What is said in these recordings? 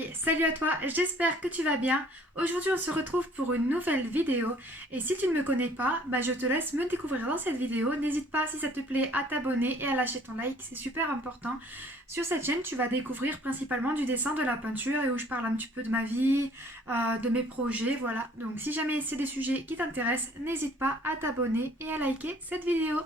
Hey, salut à toi, j'espère que tu vas bien. Aujourd'hui on se retrouve pour une nouvelle vidéo et si tu ne me connais pas, je te laisse me découvrir dans cette vidéo. N'hésite pas si ça te plaît à t'abonner et à lâcher ton like, c'est super important. Sur cette chaîne tu vas découvrir principalement du dessin, de la peinture et où je parle un petit peu de ma vie, de mes projets, voilà. Donc si jamais c'est des sujets qui t'intéressent, n'hésite pas à t'abonner et à liker cette vidéo.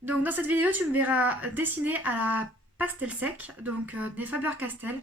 Donc dans cette vidéo tu me verras dessiner à la pastel sec, donc des Faber-Castell.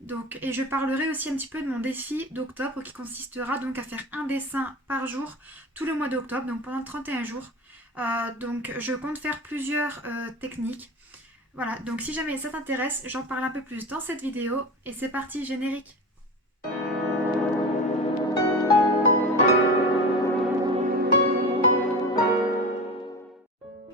Donc, et je parlerai aussi un petit peu de mon défi d'octobre qui consistera donc à faire un dessin par jour tout le mois d'octobre, donc pendant 31 jours. Donc je compte faire plusieurs techniques. Voilà, donc si jamais ça t'intéresse, j'en parle un peu plus dans cette vidéo et c'est parti, générique.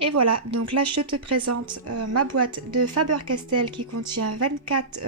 Et voilà, donc là je te présente ma boîte de Faber-Castell qui contient 24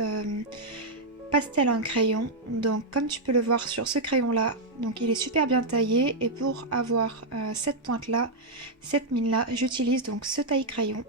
pastels en crayon. Donc comme tu peux le voir sur ce crayon là, donc il est super bien taillé et pour avoir cette pointe là, cette mine là, j'utilise donc ce taille crayon.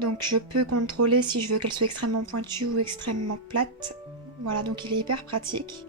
Donc je peux contrôler si je veux qu'elle soit extrêmement pointue ou extrêmement plate. Voilà, donc il est hyper pratique.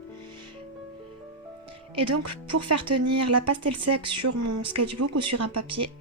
Et donc pour faire tenir la pastel sec sur mon sketchbook ou sur un papier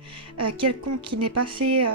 quelconque qui n'est pas fait,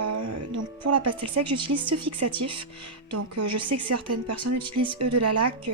donc pour la pastel sec j'utilise ce fixatif. Donc je sais que certaines personnes utilisent eux de la laque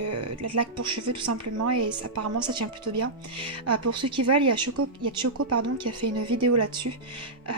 pour cheveux tout simplement et apparemment ça tient plutôt bien. Pour ceux qui veulent, il y a Choco qui a fait une vidéo là-dessus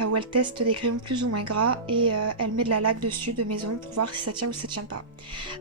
où elle teste des crayons plus ou moins gras et elle met de la laque dessus de maison pour voir si ça tient ou ça tient pas.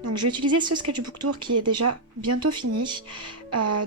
Donc je vais utiliser ce sketchbook tour qui est déjà bientôt fini.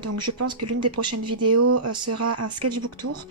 Donc je pense que l'une des prochaines vidéos sera un sketchbook tour.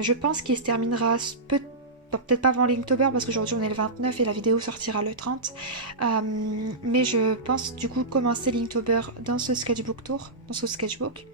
Je pense qu'il se terminera peut-être pas avant Linktober parce qu'aujourd'hui on est le 29 et la vidéo sortira le 30. Mais je pense du coup commencer Linktober dans ce sketchbook tour, dans ce sketchbook.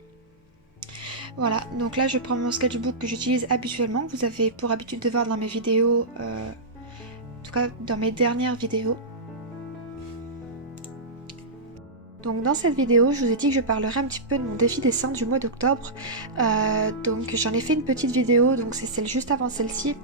Voilà, donc là je prends mon sketchbook que j'utilise habituellement. Vous avez pour habitude de voir dans mes vidéos, en tout cas dans mes dernières vidéos. Donc dans cette vidéo, je vous ai dit que je parlerai un petit peu de mon défi dessin du mois d'octobre. Donc j'en ai fait une petite vidéo, donc c'est celle juste avant celle-ci,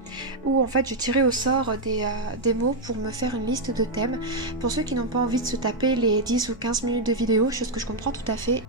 où en fait je tirais au sort des mots pour me faire une liste de thèmes. Pour ceux qui n'ont pas envie de se taper les 10 ou 15 minutes de vidéo, chose que je comprends tout à fait,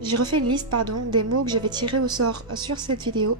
j'ai refait une liste des mots que j'avais tirés au sort sur cette vidéo.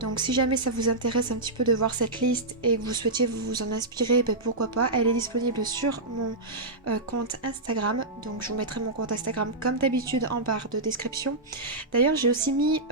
Donc si jamais ça vous intéresse un petit peu de voir cette liste et que vous souhaitiez vous en inspirer, pourquoi pas. Elle est disponible sur mon compte Instagram. Donc je vous mettrai mon compte Instagram comme d'habitude en barre de description. D'ailleurs j'ai aussi mis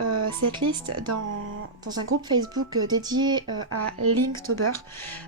cette liste dans un groupe Facebook dédié à Linktober.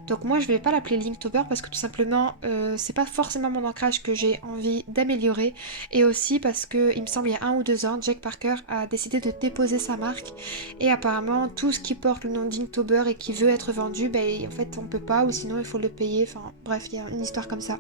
Donc moi je vais pas l'appeler Linktober parce que tout simplement c'est pas forcément mon ancrage que j'ai envie d'améliorer. Et aussi parce que il me semble il y a 1 ou 2 ans, Jack Parker a décidé de déposer sa marque. Et apparemment tout ce qui porte le nom d'Inktober et qui veut être vendu, en fait on peut pas ou sinon il faut le payer, enfin bref il y a une histoire comme ça.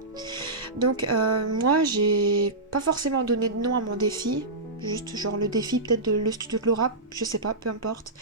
Donc moi j'ai pas forcément donné de nom à mon défi, juste genre le défi peut-être de le studio de Laura, je sais pas, peu importe.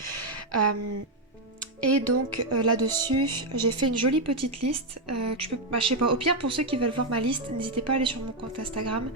Et donc là-dessus, j'ai fait une jolie petite liste que je peux... je sais pas, au pire pour ceux qui veulent voir ma liste, n'hésitez pas à aller sur mon compte Instagram.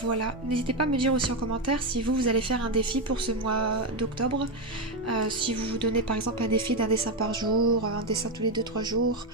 Voilà, n'hésitez pas à me dire aussi en commentaire si vous allez faire un défi pour ce mois d'octobre. Si vous vous donnez par exemple un défi d'un dessin par jour, un dessin tous les 2-3 jours.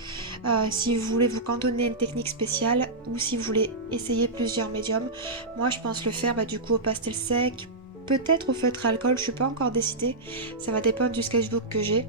Si vous voulez vous cantonner à une technique spéciale ou si vous voulez essayer plusieurs médiums. Moi je pense le faire du coup au pastel sec. Peut-être au feutre à alcool, je suis pas encore décidée. Ça va dépendre du sketchbook que j'ai.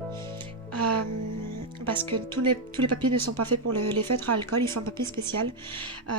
Parce que tous les papiers ne sont pas faits pour les feutres à alcool, il faut un papier spécial.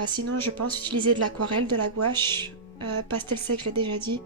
Sinon, je pense utiliser de l'aquarelle, de la gouache, pastel sec, je l'ai déjà dit.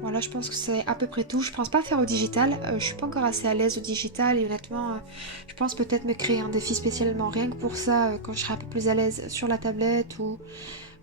Voilà, je pense que c'est à peu près tout. Je pense pas faire au digital. Je suis pas encore assez à l'aise au digital et honnêtement, je pense peut-être me créer un défi spécialement rien que pour ça quand je serai un peu plus à l'aise sur la tablette ou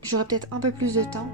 que j'aurai peut-être un peu plus de temps.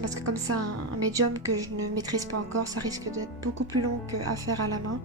Parce que comme c'est un médium que je ne maîtrise pas encore, ça risque d'être beaucoup plus long qu'à faire à la main.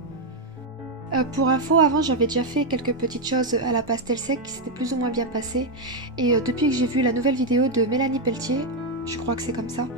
Pour info, avant j'avais déjà fait quelques petites choses à la pastel sec qui s'étaient plus ou moins bien passées. Et depuis que j'ai vu la nouvelle vidéo de Mélanie Pelletier, je crois que c'est comme ça,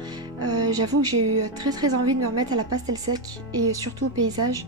j'avoue que j'ai eu très envie de me remettre à la pastel sec et surtout au paysage.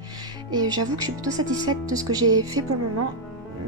Et j'avoue que je suis plutôt satisfaite de ce que j'ai fait pour le moment.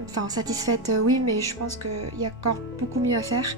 enfin satisfaite, oui, mais je pense qu'il y a encore beaucoup mieux à faire.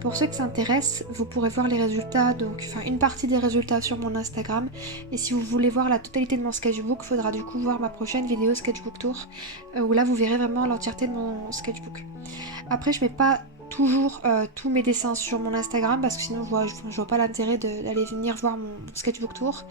Pour ceux que ça intéresse, vous pourrez voir les résultats, donc enfin une partie des résultats sur mon Instagram. Et si vous voulez voir la totalité de mon sketchbook, il faudra du coup voir ma prochaine vidéo sketchbook tour, où là vous verrez vraiment l'entièreté de mon sketchbook. Après, je mets pas toujours tous mes dessins sur mon Instagram parce que sinon je vois pas l'intérêt d'aller venir voir mon sketchbook tour.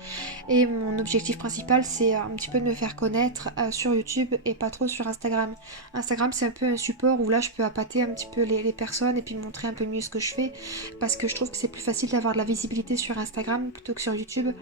Et mon objectif principal, c'est un petit peu de me faire connaître sur YouTube et pas trop sur Instagram. Instagram, c'est un peu un support où là, je peux appâter un petit peu les personnes et puis montrer un peu mieux ce que je fais parce que je trouve que c'est plus facile d'avoir de la visibilité sur Instagram plutôt que sur YouTube.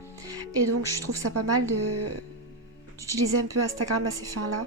Et donc, je trouve ça pas mal d'utiliser un peu Instagram à ces fins-là.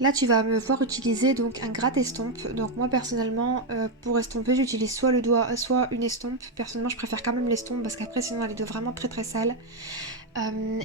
Là, tu vas me voir utiliser donc un gratte-estompe. Donc moi personnellement, pour estomper, j'utilise soit le doigt, soit une estompe. Personnellement, je préfère quand même l'estompe parce qu'après, sinon, elle est vraiment très très sale.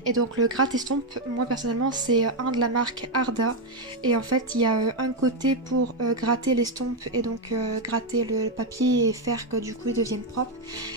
Et donc le gratte-estompe, moi personnellement, c'est un de la marque Arda. Et en fait, il y a un côté pour gratter l'estompe et donc gratter le papier et faire que du coup il devienne propre.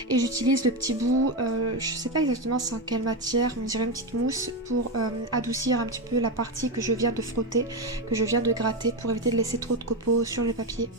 Et j'utilise le petit bout, je sais pas exactement c'est en quelle matière, on dirait une petite mousse pour adoucir un petit peu la partie que je viens de frotter, que je viens de gratter pour éviter de laisser trop de copeaux sur le papier.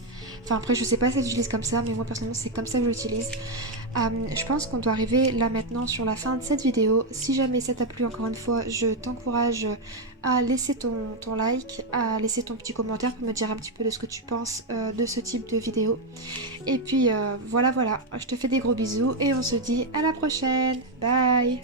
Enfin après, je sais pas si j'utilise comme ça, mais moi personnellement, c'est comme ça que je l'utilise. Je pense qu'on doit arriver là maintenant sur la fin de cette vidéo. Si jamais ça t'a plu, encore une fois, je t'encourage à laisser ton like, à laisser ton petit commentaire pour me dire un petit peu de ce que tu penses de ce type de vidéo. Et puis voilà, je te fais des gros bisous et on se dit à la prochaine. Bye!